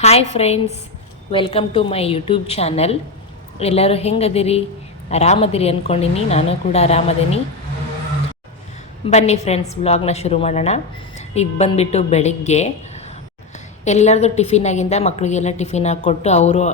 Hi friends, welcome to my YouTube channel. ಎಲ್ಲರೂ ಹೆಂಗದಿರಿ? ಆರಾಮದಿರಿ ಅಂದ್ಕೊಂಡಿನಿ. ನಾನು ಕೂಡ ಆರಾಮದೀನಿ. ಬನ್ನಿ ಫ್ರೆಂಡ್ಸ್, ವ್ಲಾಗ್ನ ಶುರು ಮಾಡೋಣ. ಇದು ಬಂದುಬಿಟ್ಟು ಬೆಳಿಗ್ಗೆ ಎಲ್ಲರದು ಟಿಫಿನಾಗಿಂದ ಮಕ್ಕಳಿಗೆಲ್ಲ ಟಿಫಿನ್ ಹಾಕ್ಕೊಟ್ಟು ಅವರು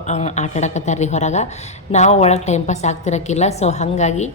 ಆಟ ಆಡಕತ್ತಾರ್ರಿ ಹೊರಗೆ. ನಾವು ಒಳಗೆ ಟೈಮ್ ಪಾಸ್ ಆಗ್ತಿರಕ್ಕಿಲ್ಲ, ಸೊ ಹಾಗಾಗಿ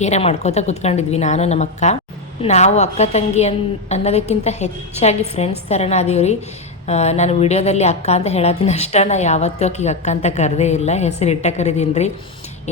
ಕೇರೆ ಮಾಡ್ಕೋತಾ ಕುತ್ಕೊಂಡಿದ್ವಿ ನಾನು ನಮ್ಮ ಅಕ್ಕ. ನಾವು ಅಕ್ಕ ತಂಗಿ ಅನ್ನೋದಕ್ಕಿಂತ ಹೆಚ್ಚಾಗಿ ಫ್ರೆಂಡ್ಸ್ ಥರನ ಅದೀವ್ರಿ. ನಾನು ವಿಡಿಯೋದಲ್ಲಿ ಅಕ್ಕ ಅಂತ ಹೇಳತ್ತೀನಿ ಅಷ್ಟೇ, ನಾ ಯಾವತ್ತೂ ಆಕಿಗೆ ಅಕ್ಕ ಅಂತ ಕರೆದೇ ಇಲ್ಲ, ಹೆಸರು ಇಟ್ಟ ಕರೀತೀನಿ ರೀ.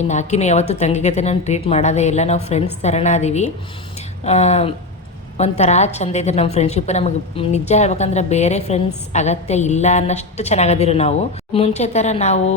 ಇನ್ನು ಆಕಿನೂ ಯಾವತ್ತೂ ತಂಗಿಗತೆ ನಾನು ಟ್ರೀಟ್ ಮಾಡೋದೇ ಇಲ್ಲ. ನಾವು ಫ್ರೆಂಡ್ಸ್ ಥರನ ಅದೀವಿ. ಒಂಥರ ಚೆಂದ ಇದೆ ನಮ್ಮ ಫ್ರೆಂಡ್ಶಿಪ್. ನಮಗೆ ನಿಜ ಹೇಳ್ಬೇಕಂದ್ರೆ ಬೇರೆ ಫ್ರೆಂಡ್ಸ್ ಅಗತ್ಯ ಇಲ್ಲ ಅನ್ನಷ್ಟು ಚೆನ್ನಾಗದಿರು ನಾವು. ಮುಂಚೆ ಥರ ನಾವು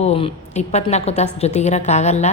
24 ತಾಸು ಜೊತೆಗಿರೋಕ್ಕಾಗಲ್ಲ.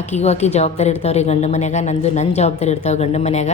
ಆಕಿಗೂ ಜವಾಬ್ದಾರಿ ಇರ್ತಾವ್ರಿ ಗಂಡು ಮನ್ಯಾಗ, ನನ್ನ ಜವಾಬ್ದಾರಿ ಇರ್ತಾವೆ ಗಂಡು ಮನ್ಯಾಗ.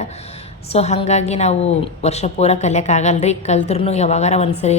ಸೊ ಹಾಗಾಗಿ ನಾವು ವರ್ಷ ಪೂರ ಕಲಿಯೋಕ್ಕಾಗಲ್ಲ ರೀ. ಕಲ್ತ್ರೂ ಯಾವಾಗಾರ ಒಂದ್ಸರಿ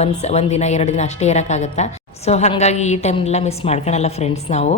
ಒಂದು ದಿನ 2 ದಿನ ಅಷ್ಟೇ ಇರೋಕ್ಕಾಗತ್ತಾ. ಸೊ ಹಾಗಾಗಿ ಈ ಟೈಮ್ನೆಲ್ಲ ಮಿಸ್ ಮಾಡ್ಕೊಳಲ್ಲ ಫ್ರೆಂಡ್ಸ್ ನಾವು.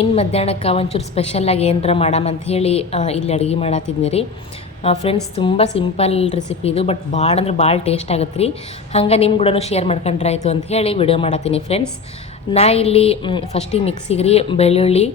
ಇನ್ನು ಮಧ್ಯಾಹ್ನಕ್ಕೆ ಒಂಚೂರು ಸ್ಪೆಷಲಾಗಿ ಏನರ ಮಾಡಾಮಂತ ಹೇಳಿ ಇಲ್ಲಿ ಅಡುಗೆ ಮಾಡತ್ತಿದ್ನಿ ರೀ ಫ್ರೆಂಡ್ಸ್. ತುಂಬ ಸಿಂಪಲ್ ರೆಸಿಪಿ ಇದು, ಬಟ್ ಭಾಳ ಅಂದ್ರೆ ಭಾಳ ಟೇಸ್ಟ್ ಆಗುತ್ತೆ ರೀ. ಹಂಗೆ ನಿಮ್ಮ ಕೂಡ ಶೇರ್ ಮಾಡ್ಕೊಂಡ್ರೆ ಆಯಿತು ಅಂತ ಹೇಳಿ ವಿಡಿಯೋ ಮಾಡತ್ತೀನಿ ಫ್ರೆಂಡ್ಸ್. ನಾ ಇಲ್ಲಿ ಫಸ್ಟಿಗೆ ಮಿಕ್ಸಿಗೆ ರೀ ಬೆಳ್ಳುಳ್ಳಿ,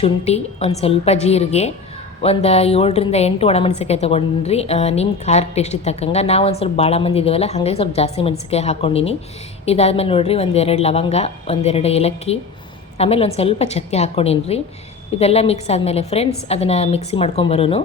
ಶುಂಠಿ, ಒಂದು ಸ್ವಲ್ಪ ಜೀರಿಗೆ, ಒಂದು 7ರಿಂದ 8 ಒಣಮೆಣ್ಸಿಕಾಯಿ ತೊಗೊಂಡ್ರಿ. ನಿಮ್ಮ ಖಾರ ಟೇಸ್ಟಿಗೆ ತಕ್ಕಂಗೆ. ನಾವು ಒಂದು ಸ್ವಲ್ಪ ಭಾಳ ಮಂದಿ ಇದ್ದೀವಲ್ಲ, ಹಾಗಾಗಿ ಸ್ವಲ್ಪ ಜಾಸ್ತಿ ಮೆಣಸಿಕಾಯಿ ಹಾಕ್ಕೊಂಡಿನಿ. ಇದಾದಮೇಲೆ ನೋಡಿರಿ, 1-2 ಲವಂಗ, 1-2 ಏಲಕ್ಕಿ, ಆಮೇಲೆ ಒಂದು ಸ್ವಲ್ಪ ಚಕ್ಕೆ ಹಾಕ್ಕೊಂಡಿನಿ ರೀ. ಇದೆಲ್ಲ ಮಿಕ್ಸ್ ಆದಮೇಲೆ ಫ್ರೆಂಡ್ಸ್ ಅದನ್ನು ಮಿಕ್ಸಿ ಮಾಡ್ಕೊಂಬರೋನು.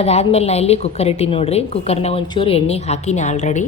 ಅದಾದಮೇಲೆ ನಾ ಇಲ್ಲಿ ಕುಕ್ಕರ್ ಇಟ್ಟು ನೋಡಿರಿ, ಕುಕ್ಕರ್ನ ಒಂಚೂರು ಎಣ್ಣೆ ಹಾಕಿನಿ ಆಲ್ರೆಡಿ.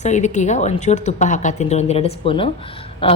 ಸೊ ಇದಕ್ಕೀಗ ಒಂಚೂರು ತುಪ್ಪ ಹಾಕತ್ತೀನಿ ರೀ, 1-2 ಸ್ಪೂನು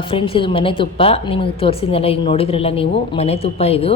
ಫ್ರೆಂಡ್ಸ್. ಇದು ಮನೆ ತುಪ್ಪ, ನಿಮಗೆ ತೋರಿಸಿದ್ನೆಲ್ಲ ಈಗ ನೋಡಿದ್ರಲ್ಲ ನೀವು, ಮನೆ ತುಪ್ಪ ಇದು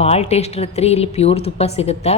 ಭಾಳ ಟೇಸ್ಟ್ ಇರುತ್ತೆ ರೀ. ಇಲ್ಲಿ ಪ್ಯೂರ್ ತುಪ್ಪ ಸಿಗುತ್ತೆ.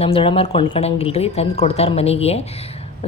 ನಮ್ಮ ದೊಡ್ಡಮ್ಮರು ಕೊಂಡ್ಕೊಳಂಗಿಲ್ಲ ರೀ, ತಂದು ಕೊಡ್ತಾರೆ ಮನೆಗೆ.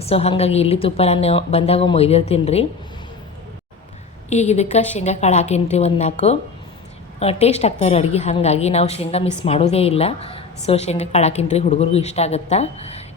ಸೊ ಹಾಗಾಗಿ ಇಲ್ಲಿ ತುಪ್ಪ ನಾನು ಬಂದಾಗ ಮೊಯ್ದಿರ್ತೀನಿ ರೀ. ಈಗ ಇದಕ್ಕೆ ಶೇಂಗಾ ಕಾಳು ಹಾಕೀನಿ ರೀ, ಒಂದು 4 ಟೇಸ್ಟ್ ಆಗ್ತಾವ್ರಿ ಅಡುಗೆ. ಹಾಗಾಗಿ ನಾವು ಶೇಂಗಾ ಮಿಸ್ ಮಾಡೋದೇ ಇಲ್ಲ. ಸೊ ಶೇಂಗಾ ಕಾಳು ಹಾಕೀನಿ ರೀ, ಹುಡುಗರಿಗೂ ಇಷ್ಟ ಆಗುತ್ತಾ.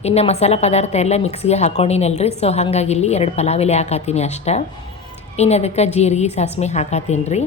ಇನ್ನು ಮಸಾಲೆ ಪದಾರ್ಥ ಎಲ್ಲ ಮಿಕ್ಸಿಗೆ ಹಾಕ್ಕೊಂಡಿನಲ್ರಿ. ಸೊ ಹಾಗಾಗಿ ಇಲ್ಲಿ 2 ಪಲಾವ್ ಎಲೆ ಹಾಕತ್ತೀನಿ ಅಷ್ಟೇ. ಇನ್ನು ಅದಕ್ಕೆ ಜೀರಿಗೆ, ಸಾಸ್ಮೆ ಹಾಕತ್ತೀನಿ ರೀ.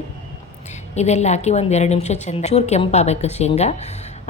ಇದೆಲ್ಲ ಹಾಕಿ 1-2 ನಿಮಿಷ ಚೆಂದ ಚೂರು ಕೆಂಪಾಗಬೇಕು ಶೇಂಗಾ.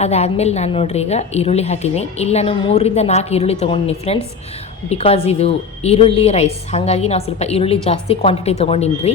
ಅದಾದಮೇಲೆ ನಾನು ನೋಡ್ರಿ ಈಗ ಈರುಳ್ಳಿ ಹಾಕಿದ್ದೀನಿ. ಇಲ್ಲಿ ನಾನು 3-4 ಈರುಳ್ಳಿ ತೊಗೊಂಡಿನಿ ಫ್ರೆಂಡ್ಸ್. ಬಿಕಾಸ್ ಇದು ಈರುಳ್ಳಿ ರೈಸ್, ಹಾಗಾಗಿ ನಾವು ಸ್ವಲ್ಪ ಈರುಳ್ಳಿ ಜಾಸ್ತಿ ಕ್ವಾಂಟಿಟಿ ತೊಗೊಂಡಿನಿ ರೀ.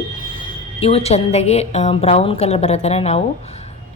ಇವು ಚೆಂದಾಗಿ ಬ್ರೌನ್ ಕಲರ್ ಬರೋ ಥರ ನಾವು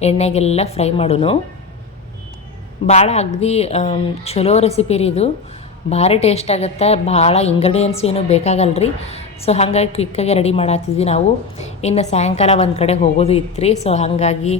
ಎಣ್ಣೆಗೆಲ್ಲ ಫ್ರೈ ಮಾಡೋನು. ಭಾಳ ಅಗದಿ ಚಲೋ ರೆಸಿಪಿ ರೀ ಇದು, ಭಾರಿ ಟೇಸ್ಟ್ ಆಗುತ್ತೆ. ಭಾಳ ಇಂಗ್ರೀಡಿಯೆಂಟ್ಸ್ ಏನೂ ಬೇಕಾಗಲ್ಲ ರೀ. ಸೊ ಹಾಗಾಗಿ ಕ್ವಿಕ್ಕಾಗಿ ರೆಡಿ ಮಾಡತ್ತಿದ್ವಿ ನಾವು. ಇನ್ನು ಸಾಯಂಕಾಲ ಒಂದು ಕಡೆ ಹೋಗೋದು ಇತ್ತು ರೀ. ಸೊ ಹಾಗಾಗಿ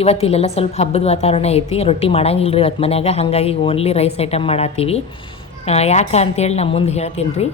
ಇವತ್ತಿಲ್ಲೆಲ್ಲ ಸ್ವಲ್ಪ ಹಬ್ಬದ ವಾತಾವರಣ ಐತಿ. ರೊಟ್ಟಿ ಮಾಡಂಗಿಲ್ಲ ರೀ ಇವತ್ತು ಮನ್ಯಾಗ, ಹಾಗಾಗಿ ಓನ್ಲಿ ರೈಸ್ ಐಟಮ್ ಮಾಡತ್ತೀವಿ. ಯಾಕೆ ಅಂತೇಳಿ ನಾನು ಮುಂದೆ ಹೇಳ್ತೀನಿ ರೀ.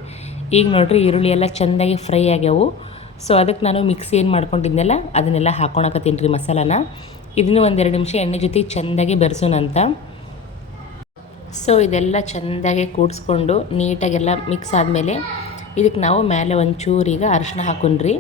ಈಗ ನೋಡಿರಿ ಈರುಳ್ಳಿ ಎಲ್ಲ ಚೆಂದಾಗಿ ಫ್ರೈ ಆಗ್ಯಾವು. ಸೊ ಅದಕ್ಕೆ ನಾನು ಮಿಕ್ಸಿ ಏನು ಮಾಡ್ಕೊಂಡಿದ್ನೆಲ್ಲ ಅದನ್ನೆಲ್ಲ ಹಾಕ್ಕೊಳಕತ್ತೀನಿ ರೀ ಮಸಾಲಾನ. ಇದನ್ನು 1-2 ನಿಮಿಷ ಎಣ್ಣೆ ಜೊತೆ ಚೆಂದಾಗಿ ಬೆರೆಸೋಣಂತ. ಸೊ ಇದೆಲ್ಲ ಚೆಂದಾಗಿ ಕೂಡಿಸ್ಕೊಂಡು ನೀಟಾಗೆಲ್ಲ ಮಿಕ್ಸ್ ಆದಮೇಲೆ ಇದಕ್ಕೆ ನಾವು ಮೇಲೆ ಒಂಚೂರು ಈಗ ಅರಿಶಿನ ಹಾಕೊಂಡ್ರಿ.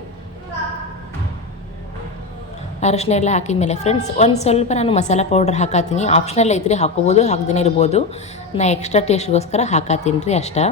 ಅರಿಶಿನ ಎಲ್ಲ ಹಾಕಿದ್ಮೇಲೆ ಫ್ರೆಂಡ್ಸ್ ಒಂದು ಸ್ವಲ್ಪ ನಾನು ಮಸಾಲ ಪೌಡ್ರ್ ಹಾಕತ್ತೀನಿ. ಆಪ್ಷನಲ್ ಐತ್ರಿ, ಹಾಕೋಬೋದು, ಹಾಕ್ದೇ ಇರ್ಬೋದು. ನಾ ಎಕ್ಸ್ಟ್ರಾ ಟೇಸ್ಟ್ಗೋಸ್ಕರ ಹಾಕತ್ತೀನಿ ರೀ ಅಷ್ಟೇ.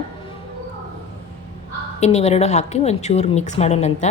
ಇನ್ನಿವೆರಡು ಹಾಕಿ ಒಂಚೂರು ಮಿಕ್ಸ್ ಮಾಡೋಣಂತ.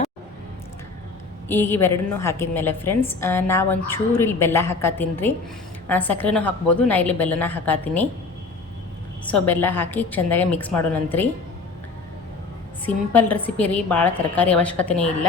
ಈಗ ಇವೆರಡನ್ನೂ ಹಾಕಿದ್ಮೇಲೆ ಫ್ರೆಂಡ್ಸ್ ನಾ ಒಂಚೂರು ಇಲ್ಲಿ ಬೆಲ್ಲ ಹಾಕತ್ತೀನಿ ರೀ. ಸಕ್ಕರೆನೂ ಹಾಕ್ಬೋದು, ನಾ ಇಲ್ಲಿ ಬೆಲ್ಲನ ಹಾಕತ್ತೀನಿ. ಸೊ ಬೆಲ್ಲ ಹಾಕಿ ಚೆಂದಾಗಿ ಮಿಕ್ಸ್ ಮಾಡೋಣಂತ್ರಿ. ಸಿಂಪಲ್ ರೆಸಿಪಿ ರೀ, ಭಾಳ ತರಕಾರಿ ಅವಶ್ಯಕತೆನೇ ಇಲ್ಲ.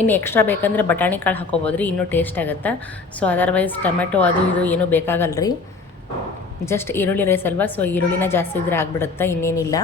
ಇನ್ನು ಎಕ್ಸ್ಟ್ರಾ ಬೇಕಂದ್ರೆ ಬಟಾಣಿ ಕಾಳು ಹಾಕೋಬೋದು ರೀ, ಇನ್ನೂ ಟೇಸ್ಟ್ ಆಗುತ್ತೆ. ಸೊ ಅದರ್ವೈಸ್ ಟೊಮೆಟೊ ಅದು ಇದು ಏನೂ ಬೇಕಾಗಲ್ಲ ರೀ. ಜಸ್ಟ್ ಈರುಳ್ಳಿ ರೈಸ್ ಅಲ್ವಾ, ಸೊ ಈರುಳ್ಳಿನ ಜಾಸ್ತಿ ಇದ್ರೆ ಆಗಿಬಿಡುತ್ತೆ, ಇನ್ನೇನಿಲ್ಲ.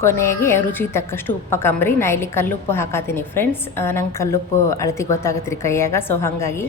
ಕೊನೆಗೆ ರುಚಿಗೆ ತಕ್ಕಷ್ಟು ಉಪ್ಪು ಹಾಕಂಬ್ರಿ. ನಾ ಇಲ್ಲಿ ಕಲ್ಲುಪ್ಪು ಹಾಕತ್ತೀನಿ ಫ್ರೆಂಡ್ಸ್. ನಂಗೆ ಕಲ್ಲುಪ್ಪು ಅಳತಿ ಗೊತ್ತಾಗತ್ತೆ ರೀ ಕೈಯಾಗ. ಸೊ ಹಾಗಾಗಿ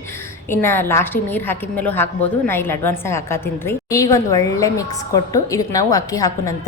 ಇನ್ನು ಲಾಸ್ಟಿಗೆ ನೀರು ಹಾಕಿದ ಮೇಲೂ ಹಾಕ್ಬೋದು. ನಾ ಇಲ್ಲಿ ಅಡ್ವಾನ್ಸಾಗಿ ಹಾಕತ್ತೀನಿ ರೀ. ಈಗ ಒಂದು ಒಳ್ಳೆ ಮಿಕ್ಸ್ ಕೊಟ್ಟು ಇದಕ್ಕೆ ನಾವು ಅಕ್ಕಿ ಹಾಕೋಣಂತ.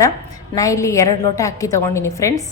ನಾ ಇಲ್ಲಿ 2 ಲೋಟ ಅಕ್ಕಿ ತೊಗೊಂಡಿನಿ ಫ್ರೆಂಡ್ಸ್.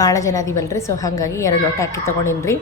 ಭಾಳ ಜನ ಅದೀವಲ್ರಿ, ಸೊ ಹಾಗಾಗಿ 2 ಲೋಟ ಅಕ್ಕಿ ತೊಗೊಂಡಿನಿ ರೀ.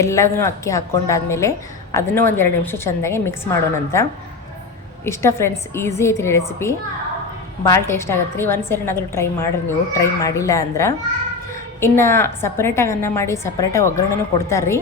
ಎಲ್ಲದನ್ನೂ ಅಕ್ಕಿ ಹಾಕ್ಕೊಂಡಾದ್ಮೇಲೆ ಅದನ್ನು 1-2 ನಿಮಿಷ ಚೆಂದಾಗಿ ಮಿಕ್ಸ್ ಮಾಡೋಣಂತ. ಇಷ್ಟ ಫ್ರೆಂಡ್ಸ್, ಈಸಿ ಐತಿ ರೀ ರೆಸಿಪಿ, ಭಾಳ ಟೇಸ್ಟ್ ಆಗುತ್ತೆ ರೀ. ಒಂದು ಸರಿನಾದರೂ ಟ್ರೈ ಮಾಡಿರಿ ನೀವು, ಟ್ರೈ ಮಾಡಿಲ್ಲ ಅಂದ್ರೆ. ಇನ್ನು ಸಪ್ರೇಟಾಗಿ ಅನ್ನ ಮಾಡಿ ಸಪ್ರೇಟಾಗಿ ಒಗ್ಗರಣೆನೂ ಕೊಡ್ತಾರೆ ರೀ.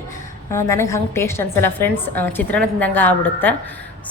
ನನಗೆ ಹಂಗೆ ಟೇಸ್ಟ್ ಅನಿಸಲ್ಲ ಫ್ರೆಂಡ್ಸ್, ಚಿತ್ರಾನ್ನ ತಿಂದಂಗೆ ಆಗ್ಬಿಡುತ್ತೆ.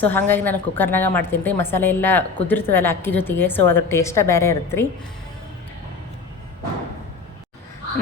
ಸೊ ಹಾಗಾಗಿ ನಾನು ಕುಕ್ಕರ್ನಾಗ ಮಾಡ್ತೀನಿ ರೀ. ಮಸಾಲೆ ಎಲ್ಲ ಕುದಿರ್ತದಲ್ಲ ಅಕ್ಕಿ ಜೊತೆಗೆ, ಸೊ ಅದ್ರ ಟೇಸ್ಟೇ ಬೇರೆ ಇರುತ್ತೆ ರೀ.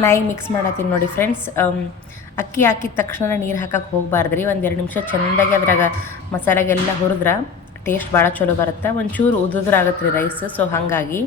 ನಾ ಈಗ ಮಿಕ್ಸ್ ಮಾಡತ್ತೀನಿ ನೋಡಿ ಫ್ರೆಂಡ್ಸ್. ಅಕ್ಕಿ ಹಾಕಿದ ತಕ್ಷಣ ನೀರು ಹಾಕಕ್ಕೆ ಹೋಗಬಾರ್ದು ರೀ. 1-2 ನಿಮಿಷ ಚೆಂದಾಗಿ ಅದ್ರಾಗ ಮಸಾಲೆಗೆಲ್ಲ ಹುರಿದ್ರೆ ಟೇಸ್ಟ್ ಭಾಳ ಚಲೋ ಬರುತ್ತೆ. ಒಂಚೂರು ಉದುದ್ರಾಗತ್ತೆ ರೀ ರೈಸ್. ಸೊ ಹಾಗಾಗಿ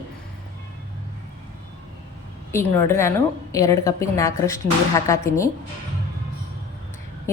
ಈಗ ನೋಡಿರಿ ನಾನು 2 ಕಪ್ಪಿಗೆ 4ರಷ್ಟು ನೀರು ಹಾಕಾತೀನಿ.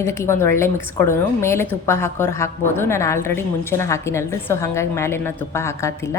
ಇದಕ್ಕೆ ಈಗ ಒಂದು ಒಳ್ಳೆ ಮಿಕ್ಸ್ ಕೊಡೋನು. ಮೇಲೆ ತುಪ್ಪ ಹಾಕೋರು ಹಾಕ್ಬೋದು, ನಾನು ಆಲ್ರೆಡಿ ಮುಂಚೆನೇ ಹಾಕಿನಲ್ರಿ, ಸೊ ಹಾಗಾಗಿ ಮೇಲೆ ನಾನು ತುಪ್ಪ ಹಾಕಾತಿಲ್ಲ.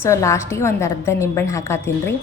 ಸೊ ಲಾಸ್ಟಿಗೆ ಒಂದು ಅರ್ಧ ನಿಂಬೆಹಣ್ಣು ಹಾಕಾತೀನಿ ರೀ.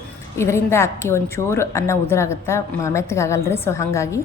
ಇದರಿಂದ ಅಕ್ಕಿ ಒಂಚೂರು ಅನ್ನ ಉದುರಾಗುತ್ತಾ, ಮೆತ್ತಗಾಗಲ್ರಿ, ಸೊ ಹಾಗಾಗಿ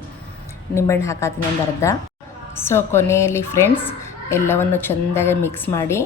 ನಿಂಬೆಹಣ್ಣು ಹಾಕಾತೀನಿ ಒಂದು ಅರ್ಧ. ಸೊ ಕೊನೆಯಲ್ಲಿ ಫ್ರೆಂಡ್ಸ್ ಎಲ್ಲವನ್ನು ಚೆಂದಾಗಿ ಮಿಕ್ಸ್ ಮಾಡಿ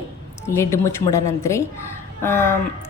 ಲಿಡ್ ಮುಚ್ಚಿಬಿಡೋಣಂತ್ರಿ.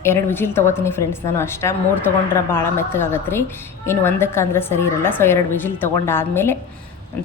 2 ವಿಜಿಲ್ ತೊಗೋತೀನಿ ಫ್ರೆಂಡ್ಸ್ ನಾನು ಅಷ್ಟೇ. 3 ತೊಗೊಂಡ್ರೆ ಭಾಳ ಮೆತ್ತಗಾಗತ್ತೆ ರೀ, ಇನ್ನು 1ಕ್ಕೆ ಅಂದ್ರೆ ಸರಿ ಇರಲ್ಲ. ಸೊ 2 ವಿಜಿಲ್ ತೊಗೊಂಡಾದಮೇಲೆ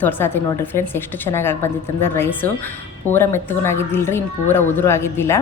ತೋರ್ಸಾತೀನಿ ನೋಡಿರಿ ಫ್ರೆಂಡ್ಸ್ ಎಷ್ಟು ಚೆನ್ನಾಗಿ ಬಂದಿತ್ತಂದ್ರೆ ರೈಸು ಪೂರ ಮೆತ್ತಗೂ ಆಗಿದ್ದಿಲ್ಲ ರೀ, ಇನ್ನು ಪೂರ ಉದುರು ಆಗಿದ್ದಿಲ್ಲ.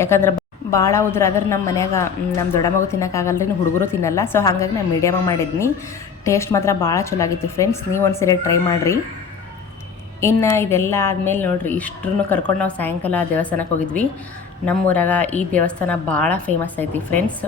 ಯಾಕಂದ್ರೆ ಭಾಳ ಉದುರಾದ್ರೆ ನಮ್ಮ ಮನ್ಯಾಗ ನಮ್ಮ ದೊಡ್ಡ ಮಗು ತಿನ್ನೋಕ್ಕಾಗಲ್ಲ ರೀ, ಹುಡುಗರು ತಿನ್ನಲ್ಲ. ಸೊ ಹಾಗಾಗಿ ನಾನು ಮೀಡಿಯಮಾಗಿ ಮಾಡಿದ್ನಿ. ಟೇಸ್ಟ್ ಮಾತ್ರ ಭಾಳ ಚಲೋ ಆಗಿತ್ತು ಫ್ರೆಂಡ್ಸ್, ನೀವು ಒಂದ್ಸರಿ ಟ್ರೈ ಮಾಡಿರಿ. ಇನ್ನು ಇದೆಲ್ಲ ಆದಮೇಲೆ ನೋಡಿರಿ ಇಷ್ಟನ್ನು ಕರ್ಕೊಂಡು ನಾವು ಸಾಯಂಕಾಲ ದೇವಸ್ಥಾನಕ್ಕೆ ಹೋಗಿದ್ವಿ. ನಮ್ಮೂರಾಗ ಈ ದೇವಸ್ಥಾನ ಭಾಳ ಫೇಮಸ್ ಐತಿ ಫ್ರೆಂಡ್ಸ್,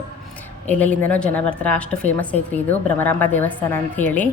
ಎಲ್ಲೆಲ್ಲಿಂದನೋ ಜನ ಬರ್ತಾರೆ, ಅಷ್ಟು ಫೇಮಸ್ ಐತ್ರಿ ಇದು ಭ್ರಮರಾಂಬ ದೇವಸ್ಥಾನ ಅಂಥೇಳಿ.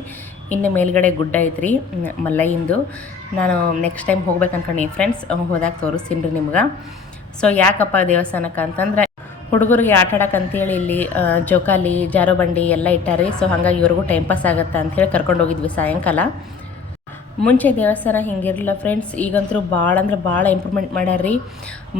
ಇನ್ನು ಮೇಲ್ಗಡೆ ಗುಡ್ಡ ಐತ್ರಿ ಮಲ್ಲೈಯಿಂದು. ನಾನು ನೆಕ್ಸ್ಟ್ ಟೈಮ್ ಹೋಗ್ಬೇಕು ಅನ್ಕೊಂಡೀನಿ ಫ್ರೆಂಡ್ಸ್, ಹೋದಾಗ ತೋರಿಸ್ತೀನಿ ರೀ ನಿಮ್ಗೆ. ಸೊ ಯಾಕಪ್ಪ ದೇವಸ್ಥಾನಕ್ಕೆ ಅಂತಂದ್ರೆ ಹುಡುಗರಿಗೆ ಆಟ ಆಡೋಕ್ಕಂತೇಳಿ ಇಲ್ಲಿ ಜೋಕಾಲಿ ಜಾರೋ ಬಂಡಿ ಎಲ್ಲ ಇಟ್ಟಾರಿ. ಸೊ ಹಾಗಾಗಿ ಇವ್ರಿಗೂ ಟೈಮ್ ಪಾಸ್ ಆಗುತ್ತೆ ಅಂಥೇಳಿ ಕರ್ಕೊಂಡು ಹೋಗಿದ್ವಿ ಸಾಯಂಕಾಲ. ಮುಂಚೆ ದೇವಸ್ಥಾನ ಹಿಂಗಿರಲಿಲ್ಲ ಫ್ರೆಂಡ್ಸ್, ಈಗಂತೂ ಭಾಳ ಅಂದ್ರೆ ಭಾಳ ಇಂಪ್ರೂವ್ಮೆಂಟ್ ಮಾಡ್ಯಾರ್ರಿ.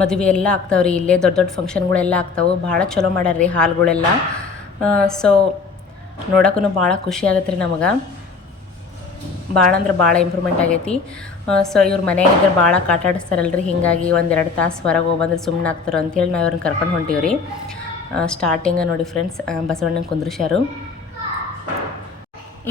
ಮದುವೆ ಎಲ್ಲ ಆಗ್ತಾವ್ರಿ ಇಲ್ಲೇ, ದೊಡ್ಡ ದೊಡ್ಡ ಫಂಕ್ಷನ್ಗಳೆಲ್ಲ ಆಗ್ತಾವೆ, ಭಾಳ ಚಲೋ ಮಾಡ್ಯಾರ್ರಿ ಹಾಲ್ಗಳೆಲ್ಲ. ಸೊ ನೋಡೋಕ್ಕೂ ಭಾಳ ಖುಷಿ ಆಗತ್ತೆ ರೀ ನಮಗೆ, ಭಾಳ ಅಂದ್ರೆ ಭಾಳ ಇಂಪ್ರೂವ್ಮೆಂಟ್ ಆಗೈತಿ. ಸೊ ಇವ್ರ ಮನೆಯಾಗಿದ್ರೆ ಭಾಳ ಕಾಟಾಡಿಸ್ತಾರಲ್ರಿ, ಹೀಗಾಗಿ 1-2 ತಾಸು ಹೊರಗೆ ಹೋಗ್ಬಂದ್ರೆ ಸುಮ್ಮನೆ ಆಗ್ತಾರೋ ಅಂಥೇಳಿ ನಾವು ಇವ್ರನ್ನ ಕರ್ಕೊಂಡು ಹೊಂಟೀವ್ರಿ. ಸ್ಟಾರ್ಟಿಂಗ ನೋಡಿ ಫ್ರೆಂಡ್ಸ್ ಬಸವಣ್ಣನ ಕುಂದ್ರಿಸ್ಯಾರು.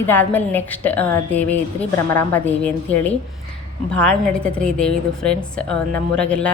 ಇದಾದಮೇಲೆ ನೆಕ್ಸ್ಟ್ ದೇವಿ ಐತ್ರಿ ಭ್ರಮರಾಂಬ ದೇವಿ ಅಂಥೇಳಿ. ಭಾಳ ನಡೀತೈತೆ ರೀ ಈ ದೇವಿದು ಫ್ರೆಂಡ್ಸ್, ನಮ್ಮೂರಾಗೆಲ್ಲ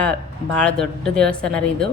ಭಾಳ ದೊಡ್ಡ ದೇವಸ್ಥಾನ ರೀ ಇದು.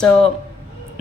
ಸೊ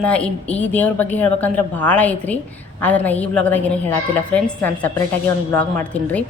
ನಾ ಈ ದೇವ್ರ ಬಗ್ಗೆ ಹೇಳ್ಬೇಕಂದ್ರೆ ಭಾಳ ಐತ್ರಿ, ಆದ್ರೆ ನಾ ಈ ವ್ಲಾಗ್ದಾಗ ಏನೂ ಹೇಳತ್ತಿಲ್ಲ ಫ್ರೆಂಡ್ಸ್, ನಾನು ಸಪ್ರೇಟಾಗಿ ಒಂದು ವ್ಲಾಗ್ ಮಾಡ್ತೀನಿ ರೀ.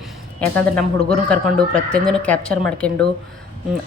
ಯಾಕಂದ್ರೆ ನಮ್ಮ ಹುಡುಗರನ್ನ ಕರ್ಕೊಂಡು ಪ್ರತಿಯೊಂದನ್ನು ಕ್ಯಾಪ್ಚರ್ ಮಾಡ್ಕೊಂಡು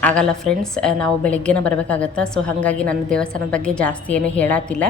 ಆಗಲ್ಲ ಫ್ರೆಂಡ್ಸ್, ನಾವು ಬೆಳಗ್ಗೆನೇ ಬರಬೇಕಾಗತ್ತೆ. ಸೊ ಹಾಗಾಗಿ ನನ್ನ ದೇವಸ್ಥಾನದ ಬಗ್ಗೆ ಜಾಸ್ತಿ ಏನೂ ಹೇಳತ್ತಿಲ್ಲ.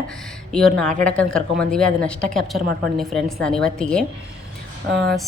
ಇವ್ರನ್ನ ಆಟ ಆಡೋಕ್ಕಂತ ಕರ್ಕೊಂಬಂದೀವಿ, ಅದನ್ನಷ್ಟೇ ಕ್ಯಾಪ್ಚರ್ ಮಾಡ್ಕೊಂಡಿನಿ ಫ್ರೆಂಡ್ಸ್ ನಾನು ಇವತ್ತಿಗೆ.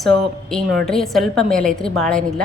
ಸೊ ಈಗ ನೋಡಿರಿ ಸ್ವಲ್ಪ ಮೇಲೆ ಐತ್ರಿ, ಭಾಳ ಏನಿಲ್ಲ.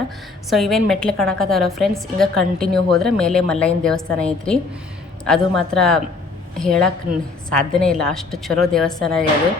ಸೊ ಇವೇನು ಮೆಟ್ಲು ಕಾಣಕತ್ತಾವಲ್ಲ ಫ್ರೆಂಡ್ಸ್, ಹಿಂಗೆ ಕಂಟಿನ್ಯೂ ಹೋದ್ರೆ ಮೇಲೆ ಮಲ್ಲಯ್ಯನ ದೇವಸ್ಥಾನ ಐತ್ರಿ. ಅದು ಮಾತ್ರ ಹೇಳಕ್ಕೆ ಸಾಧ್ಯನೇ ಇಲ್ಲ, ಅಷ್ಟು ಚಲೋ ದೇವಸ್ಥಾನ ರೀ ಅದು.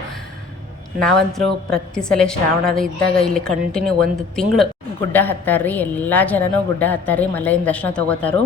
ನಾವಂತರೂ ಪ್ರತಿ ಸಲ ಶ್ರಾವಣದ ಇದ್ದಾಗ ಇಲ್ಲಿ ಕಂಟಿನ್ಯೂ 1 ತಿಂಗಳು ಗುಡ್ಡ ಹತ್ತಾರ್ರಿ, ಎಲ್ಲ ಜನನೂ ಗುಡ್ಡ ಹತ್ತಾರ್ರಿ, ಮಲ್ಲಯ್ಯನ ದರ್ಶನ ತೊಗೋತಾರು.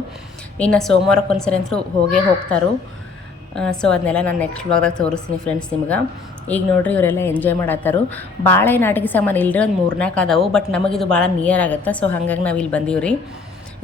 ಇನ್ನು ಸೋಮವಾರಕ್ಕೆ ಒಂದ್ಸರಿ ಅಂತೂ ಹೋಗೇ ಹೋಗ್ತಾರು. ಸೊ ಅದನ್ನೆಲ್ಲ ನಾನು ನೆಕ್ಸ್ಟ್ ವ್ಲಾಗ್ದಾಗ ತೋರಿಸ್ತೀನಿ ಫ್ರೆಂಡ್ಸ್ ನಿಮ್ಗೆ. ಈಗ ನೋಡಿರಿ ಇವರೆಲ್ಲ ಎಂಜಾಯ್ ಮಾಡತ್ತಾರು. ಭಾಳ ಏನು ಆಟಿಕೆ ಸಾಮಾನು ಇಲ್ಲರಿ, ಒಂದು 3-4 ಅದಾವು, ಬಟ್ ನಮಗಿದು ಭಾಳ ನಿಯರ್ ಆಗುತ್ತೆ. ಸೊ ಹಾಗಾಗಿ ನಾವು ಇಲ್ಲಿ ಬಂದೀವ್ರಿ.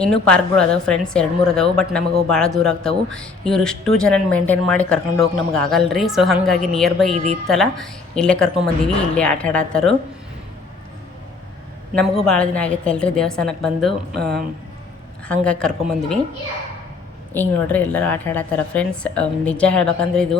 ಇನ್ನೂ ಪಾರ್ಕ್ಗಳು ಅದಾವೆ ಫ್ರೆಂಡ್ಸ್, 2-3 ಅದಾವೆ, ಬಟ್ ನಮಗೆ ಭಾಳ ದೂರ ಆಗ್ತಾವೆ. ಇವರು ಇಷ್ಟು ಜನನ ಮೇಂಟೈನ್ ಮಾಡಿ ಕರ್ಕೊಂಡು ಹೋಗಿ ನಮ್ಗೆ ಆಗಲ್ಲ ರೀ. ಸೊ ಹಾಗಾಗಿ ನಿಯರ್ ಬೈ ಇದು ಇತ್ತಲ್ಲ, ಇಲ್ಲೇ ಕರ್ಕೊಂಬಂದೀವಿ, ಇಲ್ಲೇ ಆಟ ಆಡತ್ತಾರು. ನಮಗೂ ಭಾಳ ದಿನ ಆಗಿತ್ತಲ್ರಿ ದೇವಸ್ಥಾನಕ್ಕೆ ಬಂದು, ಹಂಗಾಗಿ ಕರ್ಕೊಂಬಂದ್ವಿ. ಈಗ ನೋಡ್ರಿ ಎಲ್ಲರೂ ಆಟ ಆಡತ್ತಾರ ಫ್ರೆಂಡ್ಸ್. ನಿಜ ಹೇಳ್ಬೇಕಂದ್ರೆ ಇದು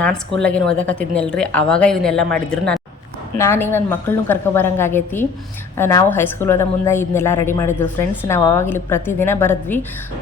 ನಾನು ಸ್ಕೂಲಾಗೇನು ಓದಕತ್ತಿದ್ನಲ್ರಿ, ಆವಾಗ ಇವನ್ನೆಲ್ಲ ಮಾಡಿದ್ರು. ನಾನೀಗ ನನ್ನ ಮಕ್ಕಳನ್ನೂ ಕರ್ಕೊಬರಂಗಾಗೈತಿ. ನಾವು ಹೈಸ್ಕೂಲ್ ಓದೋ ಮುಂದೆ ಇದನ್ನೆಲ್ಲ ರೆಡಿ ಮಾಡಿದ್ರು ಫ್ರೆಂಡ್ಸ್. ನಾವು ಅವಾಗ ಇಲ್ಲಿ ಪ್ರತಿದಿನ ಬರದ್ವಿ,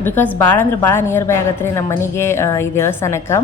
ಬಿಕಾಸ್ ಭಾಳ ಅಂದ್ರೆ ಭಾಳ ನಿಯರ್ ಬೈ ಆಗತ್ತೆ ರೀ ನಮ್ಮ ಮನೆಗೆ ಈ ದೇವಸ್ಥಾನಕ್ಕೆ.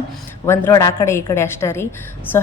1 ರೋಡ್ ಆ ಕಡೆ ಈ ಕಡೆ ಅಷ್ಟೇ ರೀ. ಸೊ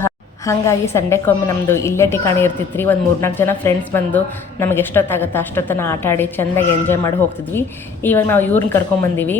ಹಾಗಾಗಿ ಸಂಡೇಕೊಮ್ಮೆ ನಮ್ಮದು ಇಲ್ಲೇ ಠಿಕಾಣಿ ಇರ್ತಿತ್ತು ರೀ. ಒಂದು 3-4 ಜನ ಫ್ರೆಂಡ್ಸ್ ಬಂದು ನಮಗೆ ಎಷ್ಟೊತ್ತಾಗುತ್ತೆ ಅಷ್ಟೊತ್ತನ ಆಟ ಆಡಿ ಚೆಂದಾಗಿ ಎಂಜಾಯ್ ಮಾಡಿ ಹೋಗ್ತಿದ್ವಿ. ಇವಾಗ ನಾವು ಇವ್ರನ್ನ ಕರ್ಕೊಂಬಂದೀವಿ,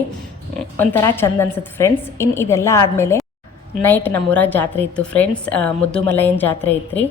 ಒಂಥರ ಚೆಂದ ಅನ್ಸುತ್ತೆ ಫ್ರೆಂಡ್ಸ್. ಇನ್ನು ಇದೆಲ್ಲ ಆದಮೇಲೆ ನೈಟ್ ನಮ್ಮೂರಾಗ ಜಾತ್ರೆ ಇತ್ತು ಫ್ರೆಂಡ್ಸ್, ಮುದ್ದು ಮಲ್ಲಯ್ಯನ ಜಾತ್ರೆ ಇತ್ತು ರೀ.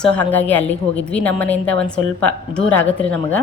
ಸೊ ಹಾಗಾಗಿ ಅಲ್ಲಿಗೆ ಹೋಗಿದ್ವಿ. ನಮ್ಮ ಮನೆಯಿಂದ ಒಂದು ಸ್ವಲ್ಪ ದೂರ ಆಗುತ್ತೆ ರೀ ನಮಗೆ,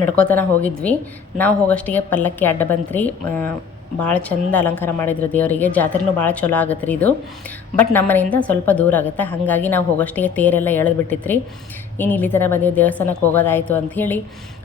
ನಡ್ಕೋತನ ಹೋಗಿದ್ವಿ. ನಾವು ಹೋಗೋಷ್ಟಿಗೆ ಪಲ್ಲಕ್ಕಿ ಅಡ್ಡ ಬಂತ್ರಿ, ಭಾಳ ಚಂದ ಅಲಂಕಾರ ಮಾಡಿದ್ರು ದೇವರಿಗೆ. ಜಾತ್ರೆನೂ ಭಾಳ ಚಲೋ ಆಗುತ್ತೆ ರೀ ಇದು, ಬಟ್ ನಮ್ಮ ಮನೆಯಿಂದ ಸ್ವಲ್ಪ ದೂರ ಆಗುತ್ತೆ. ಹಾಗಾಗಿ ನಾವು ಹೋಗೋಷ್ಟಿಗೆ ತೇರೆಲ್ಲ ಎಳೆದು ಬಿಟ್ಟಿತ್ತು ರೀ. ಇನ್ನು ಇಲ್ಲಿ ತನಕ ಬಂದೀವಿ, ದೇವಸ್ಥಾನಕ್ಕೆ ಹೋಗೋದಾಯಿತು ಅಂಥೇಳಿ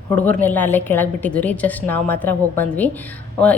ಹುಡುಗರನ್ನೆಲ್ಲ ಅಲ್ಲೇ ಕೆಳಗೆ ಬಿಟ್ಟಿದ್ದು ರೀ. ಜಸ್ಟ್ ನಾವು ಮಾತ್ರ ಹೋಗಿ ಬಂದ್ವಿ.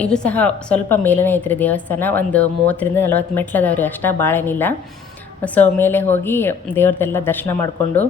ಇದು ಸಹ ಸ್ವಲ್ಪ ಮೇಲೇ ಐತ್ರಿ ದೇವಸ್ಥಾನ, ಒಂದು 30-40 ಮೆಟ್ಲು ಅದಾವೆ ರೀ, ಅಷ್ಟೇ, ಭಾಳ ಏನಿಲ್ಲ. ಸೊ ಮೇಲೆ ಹೋಗಿ ದೇವ್ರದ್ದೆಲ್ಲ ದರ್ಶನ ಮಾಡಿಕೊಂಡು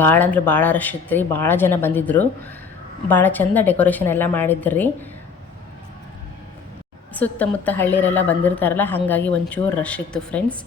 ಭಾಳ ಅಂದ್ರೆ ಭಾಳ ರಶ್ ಇತ್ತು ರೀ, ಭಾಳ ಜನ ಬಂದಿದ್ದರು. ಭಾಳ ಚಂದ ಡೆಕೋರೇಷನ್ ಎಲ್ಲ ಮಾಡಿದ್ರು ರೀ. ಸುತ್ತಮುತ್ತ ಹಳ್ಳಿಯರೆಲ್ಲ ಬಂದಿರ್ತಾರಲ್ಲ, ಹಾಗಾಗಿ ಒಂಚೂರು ರಶ್ ಇತ್ತು ಫ್ರೆಂಡ್ಸ್.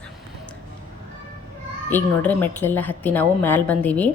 ಈಗ ನೋಡ್ರಿ ಮೆಟ್ಲೆಲ್ಲ ಹತ್ತಿ ನಾವು ಮ್ಯಾಲೆ ಬಂದೀವಿ.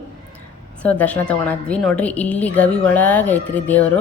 ಸೊ ದರ್ಶನ ತೊಗೊಳದ್ವಿ. ನೋಡ್ರಿ ಇಲ್ಲಿ ಗವಿ ಒಳಗೆ ಐತ್ರಿ ದೇವರು,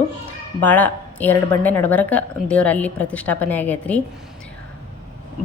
ಭಾಳ 2 ಬಂಡೆ ನಡ್ಬರಕ್ಕೆ ದೇವ್ರು ಅಲ್ಲಿ ಪ್ರತಿಷ್ಠಾಪನೆ ಆಗೈತ್ರಿ.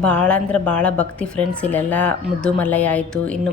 ಭಾಳ ಅಂದ್ರೆ ಭಾಳ ಭಕ್ತಿ ಫ್ರೆಂಡ್ಸ್. ಇಲ್ಲೆಲ್ಲ ಮುದ್ದು ಮಲ್ಲಯ್ಯ ಆಯಿತು, ಇನ್ನು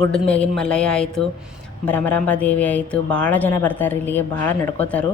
ಗುಡ್ಡದ ಮೇಗಿನ ಮಲ್ಲಯ್ಯ ಆಯಿತು, ಭ್ರಮರಾಂಬ ದೇವಿ ಆಯಿತು, ಭಾಳ ಜನ ಬರ್ತಾರೆ ಇಲ್ಲಿಗೆ, ಭಾಳ ನಡ್ಕೋತಾರು.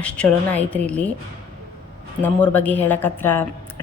ಅಷ್ಟು ಚಲೋನ ಐತ್ರಿ ಇಲ್ಲಿ. ನಮ್ಮೂರ ಬಗ್ಗೆ ಹೇಳಕತ್ರ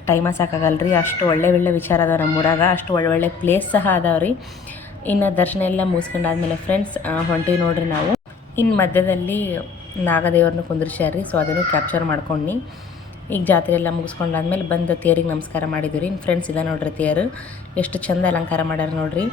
ಟೈಮ ಸಾಕಾಗಲ್ಲ ರೀ. ಅಷ್ಟು ಒಳ್ಳೆ ಒಳ್ಳೆ ವಿಚಾರ ಅದಾವೆ ನಮ್ಮೂರಾಗ, ಅಷ್ಟು ಒಳ್ಳೆ ಪ್ಲೇಸ್ ಸಹ ಅದಾವೆ ರೀ. ಇನ್ನು ದರ್ಶನ ಎಲ್ಲ ಮುಗಿಸ್ಕೊಂಡಾದ್ಮೇಲೆ ಫ್ರೆಂಡ್ಸ್ ಹೊಂಟಿವಿ ನೋಡ್ರಿ ನಾವು. ಇನ್ನು ಮಧ್ಯದಲ್ಲಿ ನಾಗದೇವ್ರನ್ನ ಕುಂದ್ರಿಸ್ಯಾರ ಸೊ ಅದನ್ನು ಕ್ಯಾಪ್ಚರ್ ಮಾಡ್ಕೊಂಡು ಈಗ ಜಾತ್ರೆ ಎಲ್ಲ ಮುಗಿಸ್ಕೊಂಡಾದ್ಮೇಲೆ ಬಂದು ತೇರಿಗೆ ನಮಸ್ಕಾರ ಮಾಡಿದ್ವಿ ರೀ. ಫ್ರೆಂಡ್ಸ್ ಇದೆ ನೋಡ್ರಿ ತೇರು ಎಷ್ಟು ಚಂದ ಅಲಂಕಾರ ಮಾಡ್ಯಾರ ನೋಡ್ರಿ.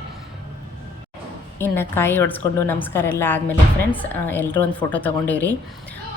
ಇನ್ನು ಕಾಯಿ ಹೊಡ್ಸ್ಕೊಂಡು ನಮಸ್ಕಾರ ಎಲ್ಲ ಆದಮೇಲೆ ಫ್ರೆಂಡ್ಸ್ ಎಲ್ಲರೂ ಒಂದು ಫೋಟೋ ತೊಗೊಂಡಿವ್ರಿ.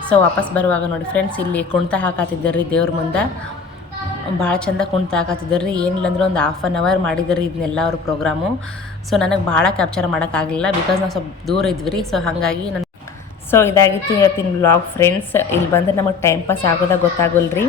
ಸೊ ವಾಪಸ್ ಬರುವಾಗ ನೋಡಿ ಫ್ರೆಂಡ್ಸ್ ಇಲ್ಲಿ ಕುಣ್ತ ಹಾಕತ್ತಿದ್ದಾರೆ ರೀ ದೇವ್ರ ಮುಂದೆ. ಭಾಳ ಚಂದ ಕುಣ್ತ ಹಾಕತ್ತಿದ್ದಾರೆ ರೀ. ಏನಿಲ್ಲ ಅಂದ್ರೆ ಒಂದು 1/2 hour ಮಾಡಿದ್ದಾರೆ ಇದನ್ನೆಲ್ಲ ಅವ್ರ ಪ್ರೋಗ್ರಾಮು. ಸೊ ನನಗೆ ಭಾಳ ಕ್ಯಾಪ್ಚರ್ ಮಾಡೋಕ್ಕಾಗಲಿಲ್ಲ ಬಿಕಾಸ್ ನಾವು ಸ್ವಲ್ಪ ದೂರ ಇದ್ವಿ ರೀ. ಸೊ ಹಾಗಾಗಿ ಸೊ ಇದಾಗಿತ್ತು ಇವತ್ತಿನ ವ್ಲಾಗ್ ಫ್ರೆಂಡ್ಸ್. ಇಲ್ಲಿ ಬಂದರೆ ನಮಗೆ ಟೈಮ್ ಪಾಸ್ ಆಗೋದಾಗ ಗೊತ್ತಾಗಲ್ಲ ರೀ.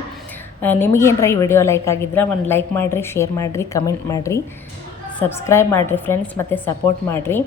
ನಿಮಗೇನರ ಈ ವಿಡಿಯೋ ಲೈಕ್ ಆಗಿದ್ರೆ ಒಂದು ಲೈಕ್ ಮಾಡಿರಿ, ಶೇರ್ ಮಾಡಿರಿ, ಕಮೆಂಟ್ ಮಾಡಿರಿ, ಸಬ್ಸ್ಕ್ರೈಬ್ ಮಾಡಿರಿ ಫ್ರೆಂಡ್ಸ್, ಮತ್ತು ಸಪೋರ್ಟ್ ಮಾಡಿರಿ.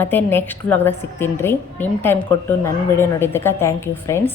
ಮತ್ತು ನೆಕ್ಸ್ಟ್ ವ್ಲಾಗ್ದಾಗ ಸಿಗ್ತೀನಿ ರೀ. ನಿಮ್ಮ ಟೈಮ್ ಕೊಟ್ಟು ನನ್ನ ವಿಡಿಯೋ ನೋಡಿದ್ದಕ್ಕೆ ಥ್ಯಾಂಕ್ ಯು ಫ್ರೆಂಡ್ಸ್.